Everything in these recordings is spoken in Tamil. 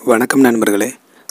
வணக்கம் நண்பர்களே,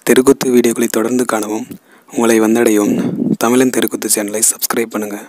தெருக்கூத்து வீடியோக்களை தொடர்ந்து காணவும் உங்களை வந்தடையவும் தமிழன் தெருக்கூத்து சேனலை சப்ஸ்கிரைப் பண்ணுங்கள்.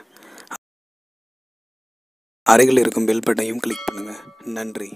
அருகில் இருக்கும் பெல் பட்டனையும் கிளிக் பண்ணுங்கள். நன்றி.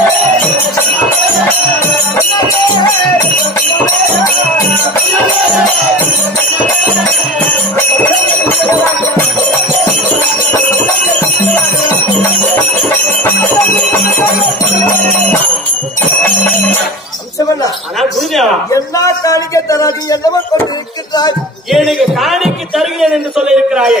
என்ன காணிக்க தராது என்னவோ கொண்டிருக்கிறாய். எனக்கு காணிக்கு தருகிறேன் என்று சொல்ல இருக்கிறாயே,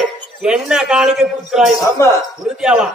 என்ன காணிக்க கொடுக்கிறாய்? ஆமா, உறுதியாவா?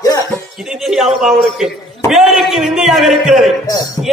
இது தெரியாம அவனுக்கு பேருக்கு விந்தையாக இருக்கிறது.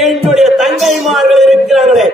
என்னுடைய தங்கைமார்கள் இருக்கிறார்களே,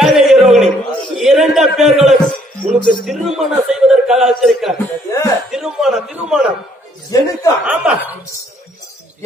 ஏழை ரோகிணி, 2 பேர்களும் உனக்கு திருமணம் செய்வதற்காக இருக்கிறார். திருமணம் எனக்கு? ஆமா,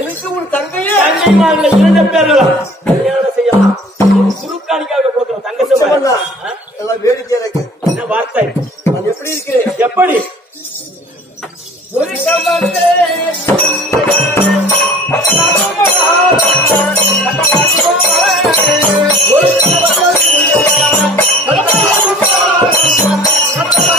எனக்கு உன் தங்கையே தங்கைமார்கள் 2 பேர்களும் கல்யாணம் செய்யலாம். குருக்காணிக்காக கொடுக்கிறோம். தங்கச்சி எல்லாம் வேடிக்கை இருக்கு. என்ன வார்த்தை? நான் எப்படி இருக்கிறேன்? எப்படி ஒரு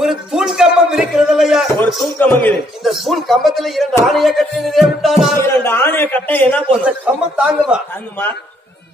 ஒரு தூண் கம்பம் இருக்கிறது இல்லையா? ஒரு தூண் கம்பம். இந்த தூண் கம்பத்துல 2 ஆணைய கட்டினதே விட்டானா? 2 ஆணைய கட்ட என்ன பண்ணும்? கம்பம் தாங்குமா? தாங்குமா?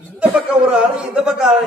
இந்த பக்கம் ஒரு ஆணை, இந்த பக்கம் ஆணை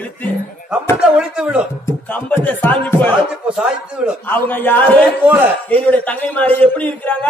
இழுத்து கம்பத்தை ஒழித்து விடும். கம்பத்தை சாய்த்து விடும். அவங்க யாரே போல என்னுடைய தங்கைமாரி எப்படி இருக்கிறாங்க?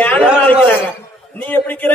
ஞானமா இருக்கிறாங்க. நீ எப்படி இருக்கிற?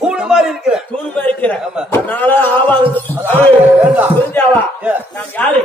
தூணு மாதிரி இருக்கிற. அதனால ஆவாது. புரிஞ்சாவா? நான் யாரு?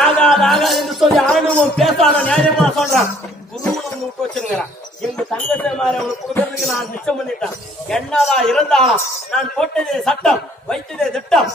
ஆகாது என்று சொல்லி ஆணுவம் பேசாத நியாயமா சொல்றான். குருமணம் விட்டு வச்சிருக்கிறான். எங்க தங்கத்தை மாதிரி அவனுக்கு கொடுக்கறதுக்கு நான் நிச்சயம் பண்ணிட்டேன். என்னடா இருந்தாலும் நான் போட்டதே சட்டம், வைத்ததே திட்டம்.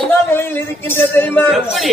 என்ன நிலையில் இருக்கின்ற தெரியுமா? எப்படி?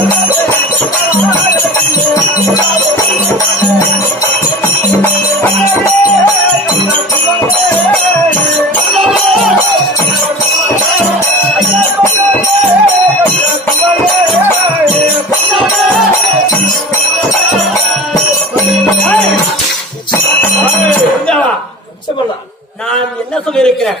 நான் என்ன சொல்லியிருக்கிறேன்?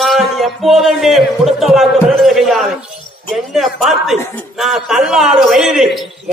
நான் எப்போதுமே கொடுத்த வாக்கு விரடுவது கையாது. என்ன பார்த்து நான் தள்ளாடு வயது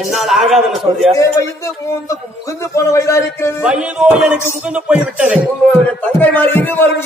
என்னால் ஆகாதுன்னு சொல்றியா? வயது முகுந்து போன வயதா இருக்கிறது. வயதோ எனக்கு முகுந்து போய்விட்டது. உங்களுடைய தங்கைமார் இருவரும்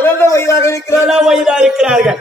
இளந்த வயதாக இருக்கிறார்கள்.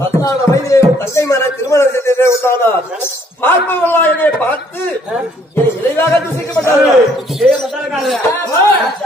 16 வயதிலே தங்கைமாரை திருமணம் செய்தே உண்டானார். பார்ப்பவர்களா என்னை பார்த்து இளைவாக தூசிக்கப்பட்டார்கள்.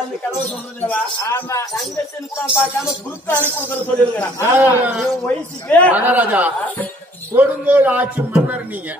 அந்த கதவு சொல்றதுவா? ஆமா, தங்கச்சின்னு கூட பார்க்காம குருக்காணி கொடுக்கறது சொல்லிருக்கிறான். வயசுக்கு கொடுங்கோல் ஆட்சி மன்னர் நீங்க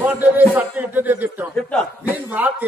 போட்டதே சட்டம் இட்டதே திட்டம் நீன் வார்த்தை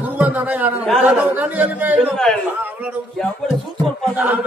குருவன் தானே எவ்வளவு சூப்பர் பார்த்தாலும்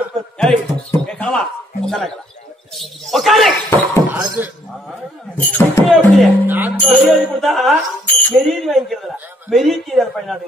மெரீதி வாங்கிக்கிறதுல மெரீதி பயனாட்டு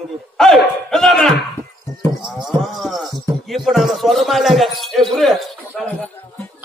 இப்ப நாம சொல்றமா இல்லங்க குரு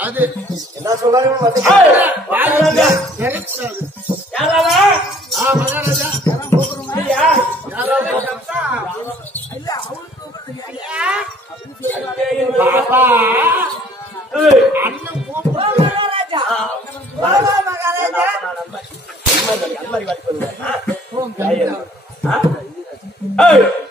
அது என்ன சொல்லாங்க மகாராஜா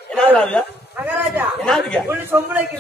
அண்ணன் மகாராஜா என்னதுக்கு ஒண்ணு சொம்பளைக்கு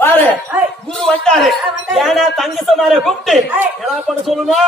பாரு குரு வந்தாரு ஏன்னா தங்க சமார கூப்பிட்டு என்ன பண்ண சொல்லணும்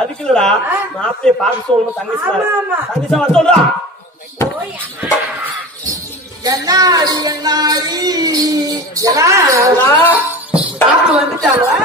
அதுக்கு இல்லடா மாப்பிளைய பார்க்க சொல்லணும் தங்க சமார சொல்றா என்னாடி வந்துட்டாங்களா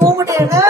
கூப்பிட்டேனா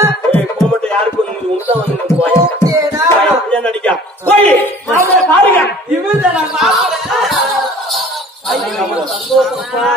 கூப்பிட்டு யாருக்கு உங்கதான் வந்து நடிக்கா போய் மாப்பிளைய பாருங்க இவன் சந்தோஷமா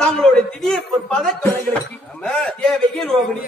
தங்களுடைய திடீர் பதக்கலைகளுக்கு தேவைக்கு ரோகிணி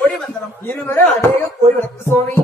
கொடி வந்தனம் இருவரும் அநேக கோடி வளர்த்து சுவாமி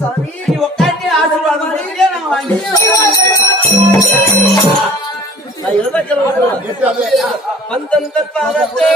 சாமி உட்காந்து ஆசீர்வாதம் நாங்க வாங்கி வந்தந்த பாதத்தே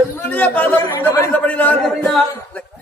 என்னுடைய பாதம்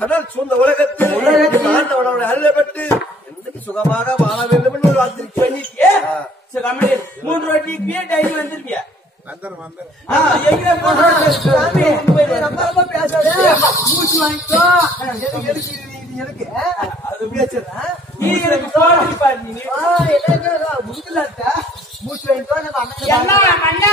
கடல் சூழ்ந்த உலகத்தில் அருளப்பட்டு சுகமாக வாழ வேண்டும் என்று ஒரு வார்த்தை பண்ணிட்டியே 3 ரொட்டிக்கு டைரி வந்திருக்கியா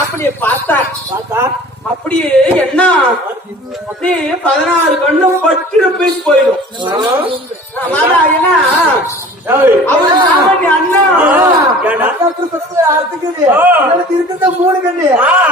அப்படியே பார்த்தா அப்படியே என்ன அப்படியே 16 கண்ணு பட்டு போய் போயிடும் அண்ணா இருக்கிற 3 கண்ணு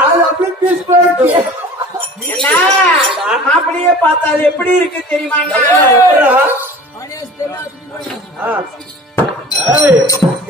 அது அப்படியே பீஸ் போயிடுச்சு அப்படியே பார்த்தா அது எப்படி இருக்கு தெரியுமா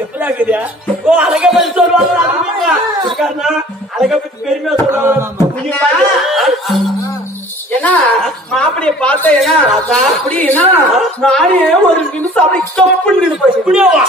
எப்படி இருக்குதா ஓ அழகா பத்தி சொல்லுவாங்க அழகா பத்தி பெருமையா சொல்லுவாங்க ஏன்னா மாப்பிள்ளை ஆம்பளைய பார்த்தேன்னா அப்படின்னா நானே ஒரு நிமிஷம் அப்படி கப்புன்னு நினைப்பேன். இப்படியே வா.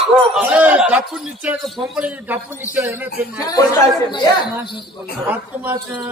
கப்பு நிச்சயம் பொம்பளைக்கு கப்பு நிச்சயம் என்ன தெரியுமா? 10 மாசம்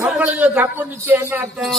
பொம்பளைக்கு கப்பு நிச்சயம் என்ன அர்த்தம்?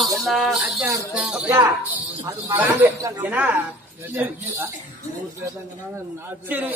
சரி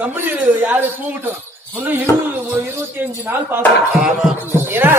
கம்பெனி யாரு தூங்கட்டும். இன்னும் 25 நாள் பாக்கணும். ஏன்னா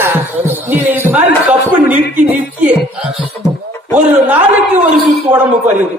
நீ இது மாதிரி கப்பு நிறுத்தி ஒரு நாளைக்கு ஒரு வீட்டு உடம்புக்கு வருது.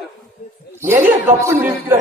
நிறைய கப்பு நிறுத்துற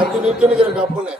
5 நிறுத்தினுக்கிற கப்புன்னு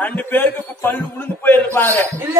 2 பேருக்கு பல்லு உளுந்து போயிரு பாரு. இல்ல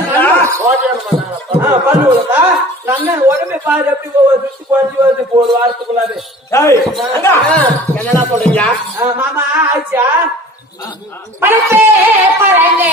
பல்லு விழுந்தா நம்ம உடம்பே பாரு எப்படி ஒவ்வொரு சுத்தி குறைஞ்சி வருது ஒரு வாரத்துக்குள்ளாரு. என்னடா சொல்றீங்க? மாமா ஆச்சா பரந்தே பரந்தே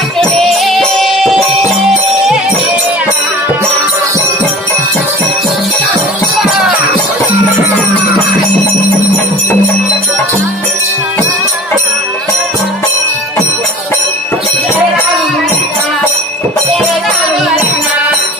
அச்சே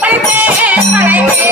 பரந்தே பரந்தே